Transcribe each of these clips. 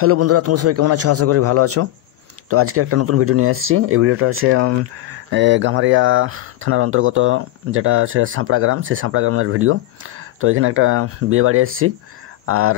Hello বন্ধুরা, তোমরা সবাই কেমন আছো? আশা করি ভালো আছো। তো আজকে একটা নতুন ভিডিও নিয়ে এসেছি। এই ভিডিওটা হচ্ছে গামারিয়া থানার অন্তর্গত যেটা হচ্ছে সাঁপড়া গ্রাম, সেই সাঁপড়া গ্রামের ভিডিও। তো এখানে একটা বিয়ে বাড়ি এসেছি, আর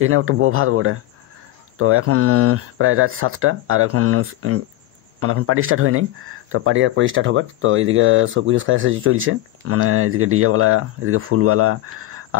এখানে একটা বউ ভাত বটে। তো এখন প্রায় রাত 7টা, আর এখন এখন পার্টি স্টার্ট হয়নি। তো পার্টি আর পরে স্টার্ট হবে। তো এইদিকে সব কিছু সাজাসাজি চলছে, এদিকে ডিজেওয়ালা, এদিকে ফুলওয়ালা,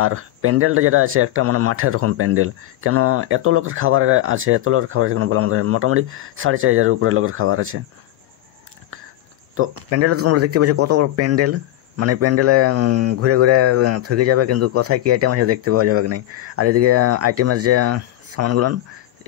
আর প্যান্ডেলটা যেটা আছে একটা মাঠের রকম প্যান্ডেল। কেন এত লোকের খাবার আছে, এত লোকের খাবার আছে কেন বলার মতো, মোটামুটি 4,500 উপরে লোকের খাবার আছে। তো প্যান্ডেলটা তো তোমরা দেখতে পাচ্ছ কত বড় প্যান্ডেল। প্যান্ডেলে ঘুরে ঘুরে থেকে যাবে, কিন্তু কোথায় কী আইটেম আছে দেখতে পাওয়া যাবে না। আর এদিকে আইটেমের যে সামানগুলো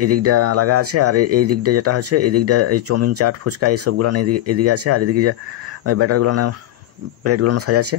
এই দিকটা লাগা আছে, আর এই দিকটা যেটা হচ্ছে এই দিকটা এই চাউমিন, চাট, ফুচকা এইসবগুলো এদিকে আছে। আর এদিকে যে ব্যাটারগুলো প্লেটগুলো সাজাচ্ছে,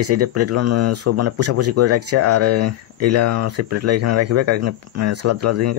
এই সাইডে প্লেটগুলো সব পুছাপুছি করে রাখছে। আর এইগুলা সেই প্লেটগুলো এখানে রাখবে, আর এখানে সালাদ টালাদ দিয়ে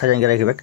সাজাইকে রাখবে।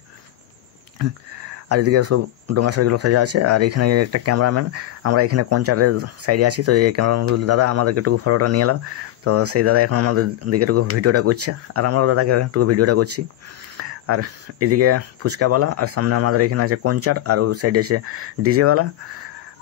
আর এদিকে সব ডোঙা সাইডগুলো সাজা আছে। আর এখানে একটা ক্যামেরাম্যান, আমরা এখানে কনচার্টের সাইডে আছি। তো এই ক্যামেরাম্যান দাদা আমাদেরকে একটু ফটোটা নিয়ে এলাম। তো সেই দাদা এখন আমাদের দিকে একটু ভিডিওটা করছে, আর আমরাও দাদাকে একটু ভিডিওটা করছি। আর এদিকে ফুচকাওয়ালা, আর সামনে আমাদের এখানে আছে কনচার্ট, আর ওই সাইডে আছে ডিজেওয়ালা।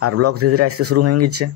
আর ব্লগ ধীরে ধীরে আসতে শুরু হয়ে গেছে।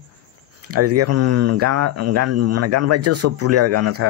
আর এদিকে এখন গান গান বাজছে, সব পুরুলিয়ার গান থা,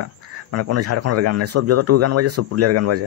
কোনো ঝাড়খণ্ডের গান নেই, সব যতটুকু গান বাজে সব পুরুলিয়ার গান বাজে।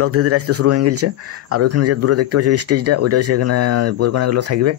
লোক ধীরে ধীরে আসতে শুরু হয়ে গেছে। আর ওইখানে যে দূরে দেখতে পাচ্ছি স্টেজটা, ওইটা হচ্ছে এখানে বইকোনাগুলো থাকবে।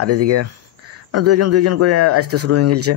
আর এদিকে দুইজন করে আসতে শুরু হয়ে গেছে।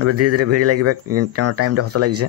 এবার ধীরে ধীরে ভিড় লাগবে, কেন টাইমটা হতে লাগছে।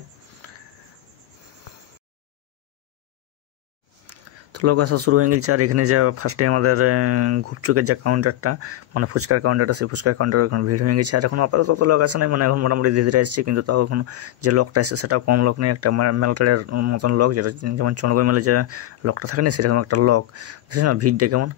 তো লোক আসা শুরু হয়ে গেছে। আর এখানে যে ফার্স্টে আমাদের ঘুপচুকের যে কাউন্টারটা, ফুচকার কাউন্টারটা, সেই ফুচকার কাউন্টার এখন ভিড় হয়ে গেছে। আর এখন আপাতত তত লোক আসে নাই, এখন মোটামুটি ধীরে ধীরে আসছে, কিন্তু তাও এখন যে লোকটা আসছে সেটা কম লোক নেই। একটা মেলটারের মতন লোক, যেটা যেমন চন্দ্রগড় মেলে যে লোকটা থাকে না, সেরকম একটা লোক। বুঝছিস না ভিড়টা কেমন,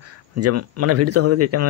যে ভিড় তো হবে কি, কেন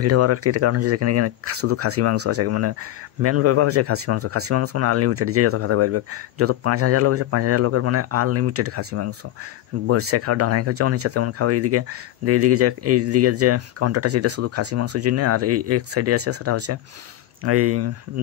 ভিড় হওয়ার একটা কারণ হচ্ছে যেখানে এখানে শুধু খাসি মাংস আছে। মেন ব্যাপার হচ্ছে খাসি মাংস আনলিমিটেড, যে যত খেতে পারবে। যত 5,000 লোক আছে, 5,000 লোকের আনলিমিটেড খাসি মাংস। বসে খাওয়া, ডানায় খাওয়া, যেমন ইচ্ছা তেমন খাওয়া। এইদিকে যে কাউন্টারটা সেটা শুধু খাসি মাংসের জন্য। আর এই এক সাইডে আছে সেটা হচ্ছে এই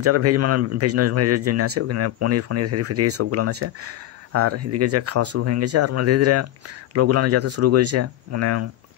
যারা ভেজ ভেজ নন ভেজের জন্য আছে, ওখানে পনির হেরি ফেরি এইসবগুলো আছে। আর এদিকে যে খাওয়া শুরু হয়ে গেছে। আর ধীরে ধীরে লোকগুলো যেতে শুরু করেছে।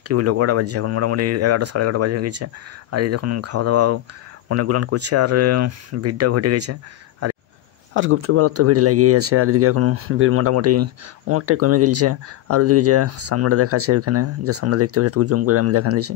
কী বললো, কটা বাজছে এখন, মোটামুটি 11টা 11:30 বাজে গেছে। আর এই যখন খাওয়া দাওয়াও অনেকগুলো করছে, আর ভিড়টা ঘটে গেছে। আর গুপচুপওয়ালার তো ভিড় লাগিয়েই আছে। আর এদিকে এখন ভিড় মোটামুটি অনেকটাই কমে গেছে। আর ওইদিকে যে সামনেটা দেখাচ্ছে, ওইখানে যে সামনে দেখতে পাচ্ছি, একটু জুম করে আমি দেখা দিয়েছি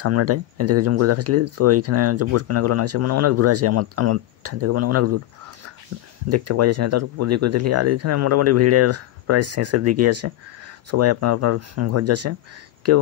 সামনেটাই, এদিকে জুম করে দেখাচ্ছিলি। তো এইখানে যে বোরকানাগুলো আছে অনেক দূর আছে আমার ঠান থেকে, অনেক দূর দেখতে পাওয়া যাচ্ছে না, তার উপর দিকে করে দিলি। আর এখানে মোটামুটি ভিড়ের প্রায় শেষের দিকেই আছে। সবাই আপনার ঘর যাচ্ছে, কেউ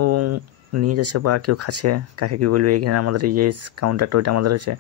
নিয়ে যাচ্ছে বা কেউ খাচ্ছে, কাকে কী বলবে। এখানে আমাদের এই যে কাউন্টারটা, ওইটা আমাদের হচ্ছে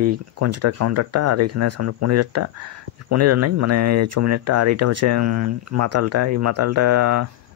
এই কঞ্চাটার কাউন্টারটা। আর এখানে সামনে পনিরেরটা, পনিরের নাই চৌমিনেরটা। আর এইটা হচ্ছে মাতালটা। এই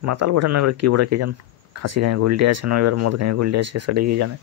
মাতাল বটে না, এবার কী বটে কে জান, খাসি খাঁয়ে গুলটি আছে না, এবার মদ খাঁয়ে গুলটি আছে, সেটাই জানে,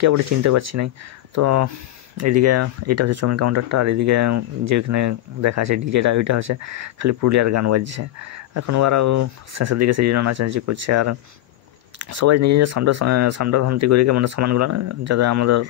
কে বটে চিনতে পারছি নাই। তো এইদিকে এইটা হচ্ছে চৌমিন কাউন্টারটা। আর এদিকে যেখানে দেখা আছে ডিজেটা, ওইটা হচ্ছে খালি পুরুলিয়ার গান বাজছে। এখন ওরাও শেষের দিকে সেই জন্য নাচানাচি করছে। আর সবাই নিজের নিজের সামটি করে সামানগুলো যাতে আমাদের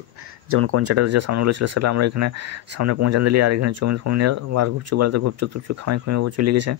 যেমন কনচার্টের যে সামানগুলো ছিল সেটা আমরা এখানে সামনে পৌঁছান দিলি। আর এখানে চৌমিন ফৌমিনের আর ঘুপচুপ বলাতে ঘুপচুপ খাওয়াই চলে গেছে।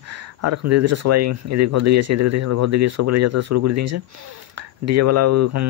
আর এখন ধীরে ধীরে সবাই এদিকে ঘর দিকে গেছে, এদিকে ঘর দিকে সবগুলো যাতে শুরু করে দিয়েছে। ডিজেবেলাও এখন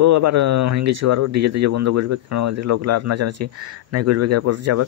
ও আবার হয়ে গেছে, আরও ডিজে বন্ধ করবে, কেন লোকগুলো আর নাচানাচি নাই করবে, এরপর যাবে।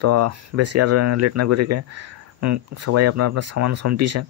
তো বেশি আর লেট না করে সবাই আপনার সামান সমটিছে।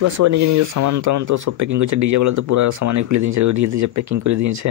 এবার সবাই নিজের নিজের সামান তো সব প্যাকিং করছে। ডিজেবেলা তো পুরো সামানই খুলে দিয়েছে, ডিজে প্যাকিং করে দিয়েছে।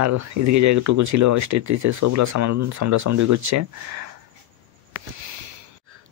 আর এদিকে জায়গাটুকু ছিল স্টেজ দিয়েছে, সবগুলো সামান সামটাসামটি করছে।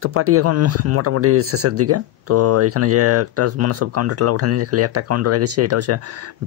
তো পার্টি এখন মোটামুটি শেষের দিকে। তো এখানে যে একটা সব কাউন্টারটা উঠে নিয়েছে, খালি একটা কাউন্টার রেখেছে, এটা হচ্ছে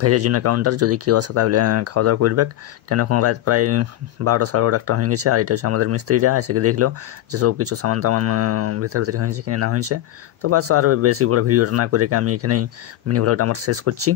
ভেজের জন্য কাউন্টার। যদি কেউ আসে তাহলে খাওয়া দাওয়া করবে, কেন এখন রাত প্রায় 12টা 12:30 একটা হয়ে গেছে। আর এটা হচ্ছে আমাদের মিস্ত্রিরা এসে দেখলো যে সব কিছু সামান ভিতরে হয়েছে কিনে না হয়েছে। তো বাস আর বেশি বড় ভিডিওটা না করে আমি এখানেই মিনি ব্লগটা আমার শেষ করছি।